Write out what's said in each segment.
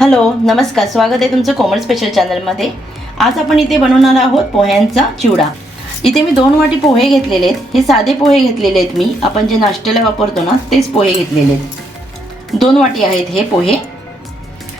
Hello नमस्कार, स्वागत आहे तुमचं कोमल स्पेशल चॅनलमध्ये। आज आपण इथे बनवणार आहोत पोह्यांचा चिवडा। इथे मी 2 वाटी पोहे घेतलेले आहेत। हे साधे पोहे घेतलेले आहेत मी, आपण जे नाश्त्याला वापरतो ना तेच पोहे घेतलेले आहेत। 2 वाटी आहेत हे पोहे।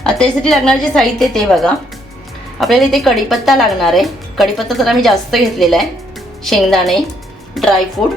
आता यासाठी लागणारे जे साहित्य ते बघा। आपल्याला इथे कढीपत्ता लागणार आहे। कढीपत्ता तर आम्ही जास्त घेतलेला आहे। शेंगदाणे, ड्रायफ्रूट,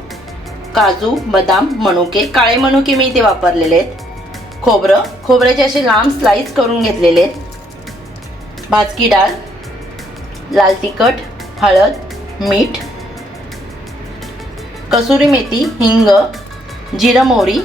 काजू, बदाम, मनुके, काळे मनुके मी इथे वापरलेले आहेत। खोबऱ्याचे असे लांब स्लाइस करून घेतलेले आहेत। भाजकी डाळ, लाल तिखट, हळद, मीठ, कसुरी मेथी, हिंग, जिरा मोहरी,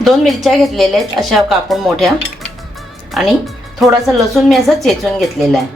2 मिरच्या घेतलेल्या आहेत अशा कापून मोठ्या, आणि थोडासा लसूण मी असा चेचून घेतलेला आहे।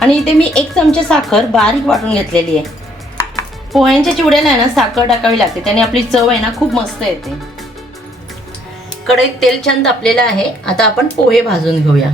आणि इथे मी 1 चमचा साखर बारीक वाटून घेतलेली आहे। पोह्यांच्या चिवड्याला आहे ना साखर टाकावी लागते, त्याने आपली चव आहे ना खूप मस्त येते। कढईत तेल छान तापलेलं आहे। आता आपण पोहे भाजून घेऊया।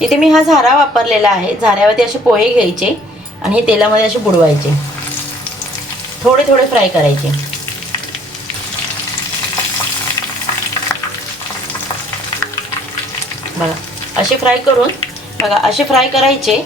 इथे मी हा झारा वापरलेला आहे। झाऱ्यावरती असे पोहे घ्यायचे आणि हे तेलामध्ये असे बुडवायचे, थोडे थोडे फ्राय करायचे। बघा असे फ्राय करून, बघा असे फ्राय करायचे।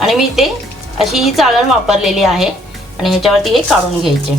आणि मी इथे अशी ही चाळण वापरलेली आहे आणि ह्याच्यावरती हे काढून घ्यायचे।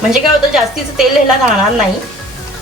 म्हणजे काय होतं, जास्तीचं तेल ह्याला राहणार नाही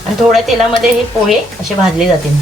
आणि थोड्या तेलामध्ये हे पोहे असे भाजले जातील।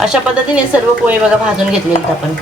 अशा पद्धतीने सर्व पोहे बघा भाजून घेतले आहेत आपण।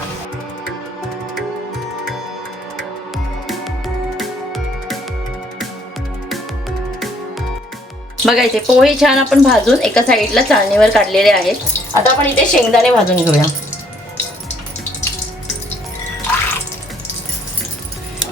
बघा इथे पोहे छान आपण भाजून एका साईडला चाळणीवर काढलेले आहेत। आता आपण इथे शेंगदाणे भाजून घेऊया।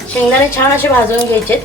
शेंगदाणे छान असे भाजून घ्यायचे।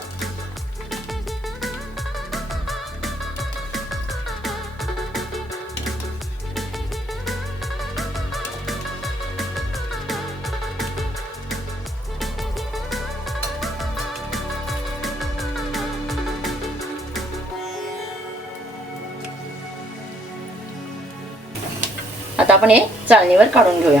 आता आपण हे चाळणीवर काढून घेऊया।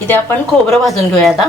इथे आपण खोबरं भाजून घेऊया। आता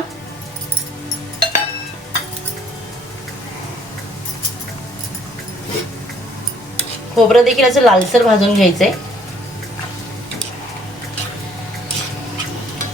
खोबरं देखील असं लालसर भाजून घ्यायचंय।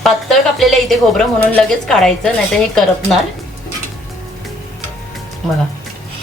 पातळ कापलेलं इथे खोबरं, म्हणून लगेच काढायचं, नाहीतर हे करपणार। बघा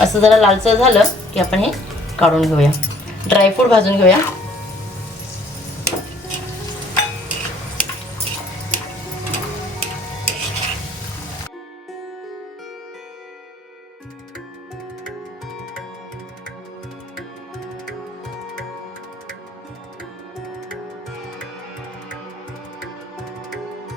असं जरा लालसर झालं की आपण हे काढून घेऊया। ड्रायफ्रूट भाजून घेऊया।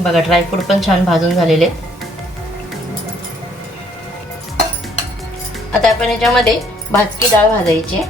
बघा ड्रायफ्रूट पण छान भाजून झालेले आहेत। आता आपण याच्यामध्ये भाजकी डाळ भाजायची।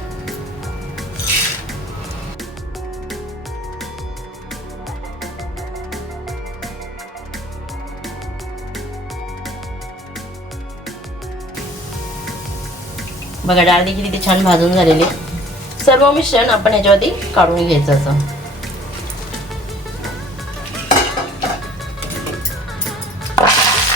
बघा डाळ देखील इथे छान भाजून झालेली आहे। सर्व मिश्रण आपण याच्यावरती काढून घ्यायचं असं।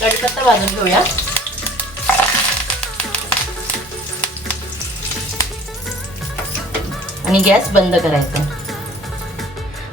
कढीपत्ता भाजून घेऊया। आणि गॅस बंद करायचा।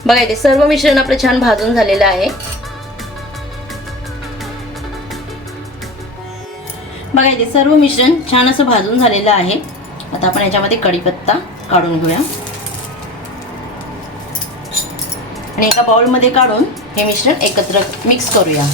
बघा इथे सर्व मिश्रण आपलं छान भाजून झालेलं आहे। बघा इथे सर्व मिश्रण छान असं भाजून झालेलं आहे. आता आपण याच्यामध्ये कढीपत्ता काढून घेऊया आणि एका बाउलमध्ये काढून हे मिश्रण एकत्र मिक्स करूया.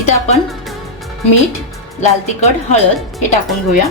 इथे आपण मीठ, लाल तिखट, हळद हे टाकून घेऊया.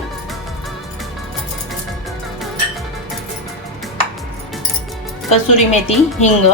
कसुरी मेथी, हिंग,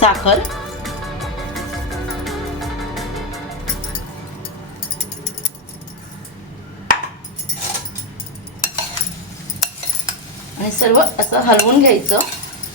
साखर, आणि सर्व असं हलवून घ्यायचं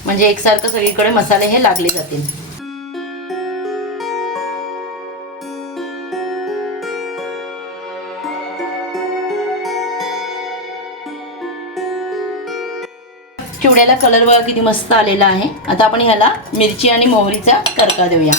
म्हणजे एकसारखं सगळीकडे मसाले हे लागले जातील. चिवड्याला कलर बघा किती मस्त आलेला आहे. आता आपण ह्याला मिरची आणि मोहरीचा तडका देऊया.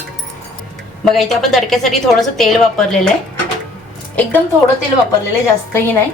बघा इथे आपण तडक्यासाठी थोडंसं तेल वापरलेलं आहे. एकदम थोडं तेल वापरलेलं आहे, जास्तही नाही.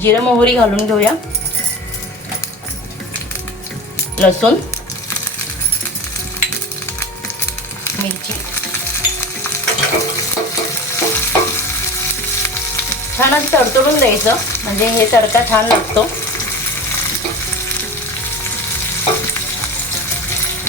जिरं मोहरी घालून घेऊया. लसूण, मिरची छान असं तडतडून द्यायचं म्हणजे हे तडका छान लागतो.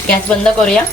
गॅस बंद करूया.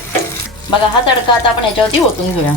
बघा हा तडका आता आपण याच्यावरती ओतून घेऊया.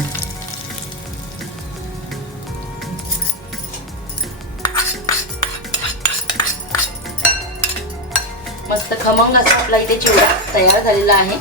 मस्त खमंग असा आपला इथे चिवडा तयार झालेला आहे.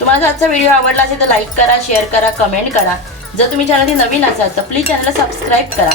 तुम्हाला आजचा व्हिडिओ आवडला असेल तर लाईक करा, शेअर करा, कमेंट करा. जर तुम्ही चॅनलमध्ये नवीन असाल तर प्लीज चॅनलला सबस्क्राईब करा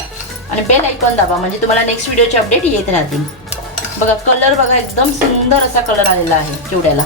आणि बेल आयकॉन दाबा म्हणजे तुम्हाला नेक्स्ट व्हिडिओचे अपडेट येत राहतील. बघा कलर बघा एकदम सुंदर असा कलर आलेला आहे चिवड्याला.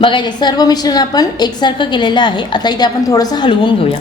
बघा इथे सर्व मिश्रण आपण एकसारखं केलेलं आहे. आता इथे आपण थोडंसं हलवून घेऊया.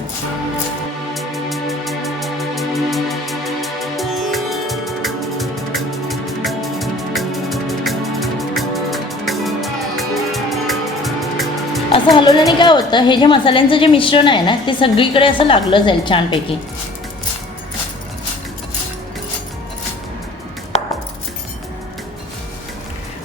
असं हलवल्याने काय होतं, हे जे मसाल्यांचं जे मिश्रण आहे ना ते सगळीकडे असं लागलं जाईल छानपैकी.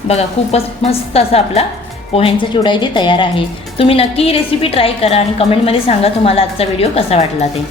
बघा खूपच मस्त असा आपला पोह्यांचा चिवडा इथे तयार आहे. तुम्ही नक्की ही रेसिपी ट्राय करा आणि कमेंटमध्ये सांगा तुम्हाला आजचा व्हिडिओ कसा वाटला ते.